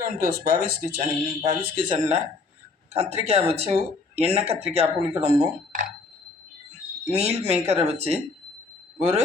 Welcome to பாவிஸ் kitchen. இன்னைக்கு பாவிஸ் கிச்சனில் கத்திரிக்காய் வச்சு எண்ணெய் கத்திரிக்காய் புளிக்குழம்பும் மீல் மேக்கரை வச்சு ஒரு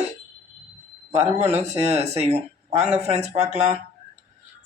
வறுவலும் செய்வோம். வாங்க ஃப்ரெண்ட்ஸ் பார்க்கலாம்.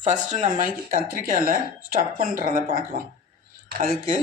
ஃபஸ்ட்டு நம்ம கத்திரிக்காயில் ஸ்டஃப் பண்ணுறதை பார்க்கலாம். அதுக்கு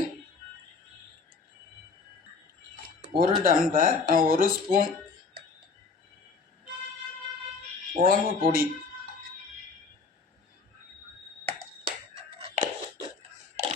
ஒரு டம்ளர் 1 ஸ்பூன் குழம்பு பொடி,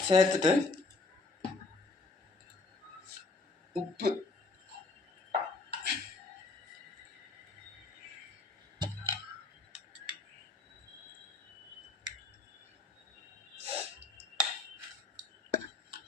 சேர்த்துட்டு உப்பு,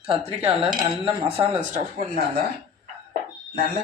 கத்திரிக்காயில் நல்ல மசாலா ஸ்டஃப் பண்ணாதான் நல்ல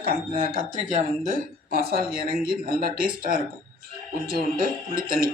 கத்திரிக்காய் மசாலா இறங்கி நல்லா டேஸ்ட்டாக இருக்கும். கொஞ்சோண்டு புளித்தண்ணி,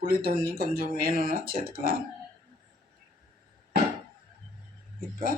புளித்தண்ணி கொஞ்சம் வேணும்னா சேர்த்துக்கலாம். இப்போ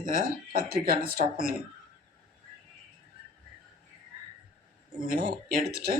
இதை கத்திரிக்காயில் ஸ்டாப் பண்ணி எடுத்துட்டு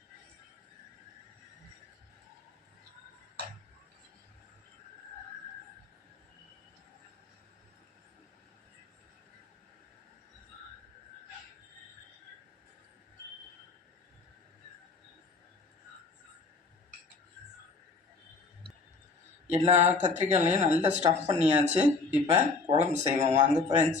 எல்லா கத்திரிக்காயிலையும் நல்லா ஸ்டஃப் பண்ணியாச்சு. இப்போ குழம்பு செய்வோம் வாங்க ஃப்ரெண்ட்ஸ்.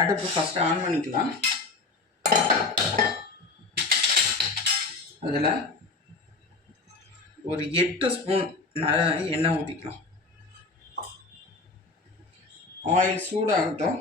அடுப்பு ஃபஸ்ட்டு ஆன் பண்ணிக்கலாம். அதில் ஒரு 8 ஸ்பூன் எண்ணெய் ஊற்றிக்கலாம். ஆயில் சூடாகட்டும்.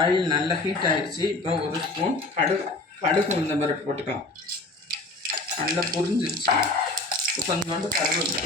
ஆயில் நல்லா ஹீட் ஆகிடுச்சு. இப்போ 1 ஸ்பூன் கடுகு உளுந்த பருப்பு போட்டுக்கலாம். நல்லா பொரிஞ்சிருச்சு. இப்போ கொஞ்சோண்டு கருவேப்பிலை,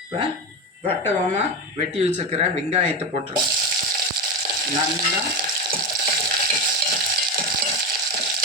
இப்போ வட்டமாக வெட்டி வச்சுருக்கிற வெங்காயத்தை போட்டுருவோம். நல்லா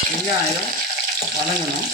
வெங்காயம் வதங்கணும்.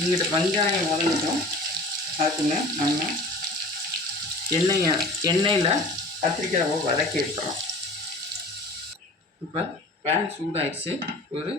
இங்கிட்ட வெங்காயம் வதங்கட்டும். அதுக்குன்னு நம்ம எண்ணெயில் கத்திரிக்காயை வதக்கி எடுத்துறோம். இப்போ பேன் சூடாயிடுச்சு. ஒரு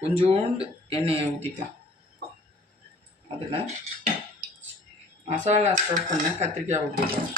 கொஞ்சோண்டு எண்ணெயை ஊற்றிக்கலாம். அதில் மசாலா ஸ்டஃப் பண்ண கத்திரிக்காய் ஊற்றிக்கலாம்.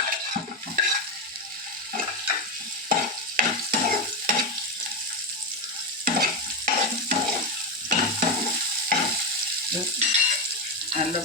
நல்ல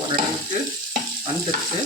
ஓரளவுக்கு வந்துடுச்சு.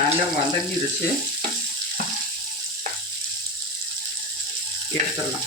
நல்லா வதங்கிடுச்சு. எடுத்துடலாம்.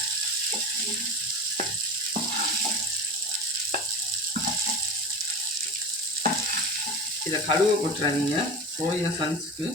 இதை கடுவை போட்டுறாதீங்க. சோயா சன்ஸ்க்கு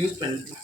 யூஸ் பண்ணிக்கலாம்.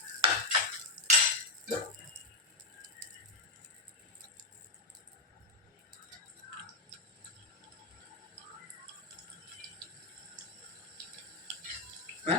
இப்போ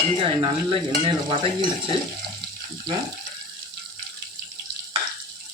வெங்காயம் நல்ல எண்ணெயில் வதங்கிடுச்சு. இப்போ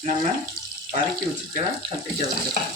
நம்ம வதக்கி வச்சுக்கிற கத்திரிக்காய் வச்சுக்கலாம்.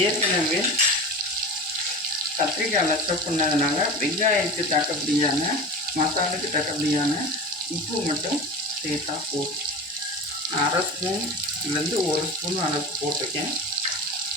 ஏற்கனவே கத்திரிக்காய் ஸ்டஃப் பண்ணதுனால வெங்காயத்துக்கு தக்கபடியான மசாலுக்கு தக்கபடியான உப்பு மட்டும் சேர்த்தா போதும். அரை ஸ்பூன்லேருந்து 1 ஸ்பூன் அளவுக்கு போட்டிருக்கேன்.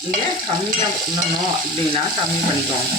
இங்கே கம்மியாக பண்ணணும் அப்படின்னா கம்மி பண்ணிக்கோங்க.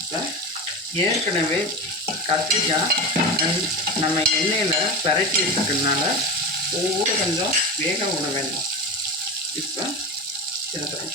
இப்போ ஏற்கனவே கத்திரிக்காய் நம்ம எண்ணெயில் பரட்டி எடுத்துக்கிறதுனால ஒவ்வொரு கொஞ்சம் வேக விட வேண்டாம். இப்போ சேர்த்துறேன்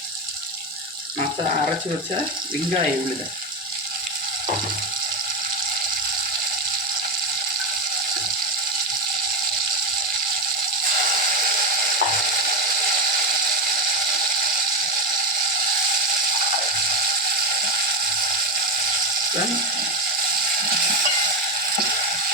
அரைச்சி வச்ச வெங்காயம் விழுத.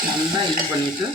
நல்லா இது பண்ணிட்டு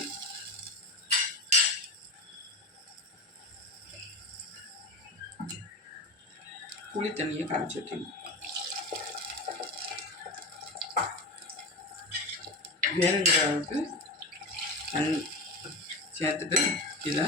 புளி தண்ணியை கரைச்சி வைக்கணும். வேணுங்கிற அளவுக்கு தண்ணி சேர்த்துட்டு இதை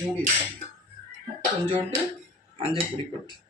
மூடி வைக்கணும். கொஞ்சோண்டு மஞ்சள் பொடி போட்டு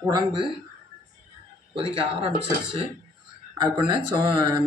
குழம்பு கொதிக்க ஆரம்பிச்சிருச்சு. அதுக்குன்னு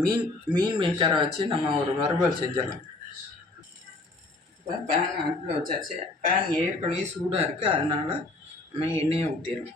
மீன் மேக்கரை வச்சு நம்ம ஒரு வறுவல் செஞ்சிடலாம். இப்போ பேன் அடுப்பில் வச்சாச்சு. பேன் ஏற்கனவே சூடாக இருக்குது, அதனால் நம்ம எண்ணெயை ஊற்றிடலாம்.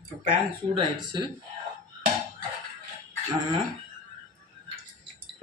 இப்போ பேன் சூடாயிடுச்சு. நம்ம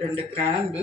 2 கிராம்பு,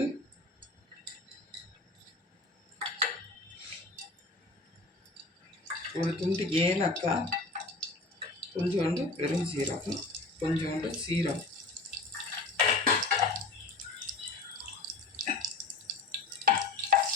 ஒரு துண்டு ஏலக்காய், கொஞ்சோண்டு வெறும் சீரகம், கொஞ்சோண்டு சீரகம்,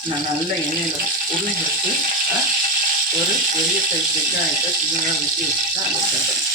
நான் நல்ல எண்ணெயில் உருளை வச்சு ஒரு பெரிய சைஸ் வெங்காயத்தை சின்னதாக வெட்டி வச்சுட்டு அதை சேர்த்துறேன்.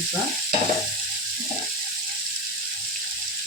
இப்போ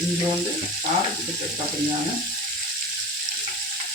இங்கே வந்து காரத்துக்கு பார்த்தீங்கன்னா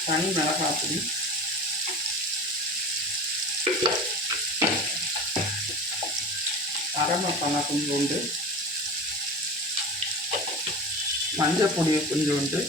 தனி மிளகாய் பொடி, அரை மசாலா கொஞ்சோண்டு, மஞ்சள் பொடியை கொஞ்சோண்டு,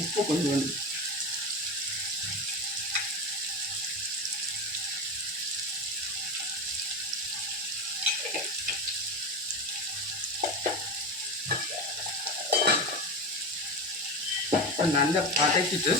உப்பு கொஞ்சோண்டு, நல்லா பதக்கிட்டு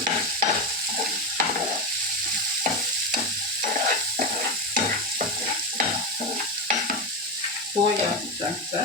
சோயா சங்ஸை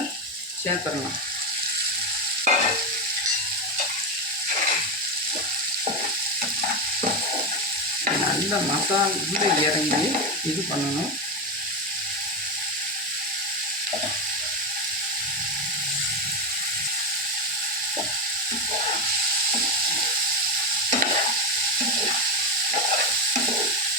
சேர்த்துடலாம். நல்ல மசாலா இறங்கி இது பண்ணணும்.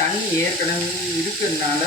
தண்ணி ஏற்கனவே இருக்கிறதுனால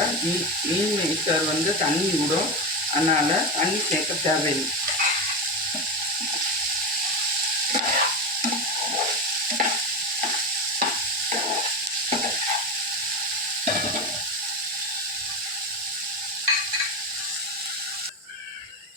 மீன் மேக்கர் வந்து தண்ணி விடும், அதனால் தண்ணி சேர்க்க தேவையில்லை.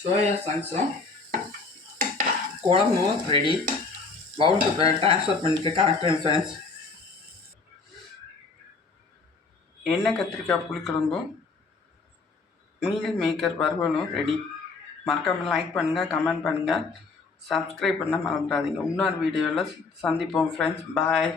சோயா சாங்ஸும் குழம்பும் ரெடி. பவுலுக்கு ட்ரான்ஸ்ஃபர் பண்ணிட்டு காட்டுறேன் ஃப்ரெண்ட்ஸ். எண்ணெய் கத்திரிக்காய் புளிக்குழம்பும் மீல் மேக்கர் வறுவலும் ரெடி. மறக்காமல் லைக் பண்ணுங்கள், கமெண்ட் பண்ணுங்கள், சப்ஸ்கிரைப் பண்ண மறந்துடாதீங்க. இன்னொரு வீடியோவில் சந்திப்போம் ஃப்ரெண்ட்ஸ். பாய்.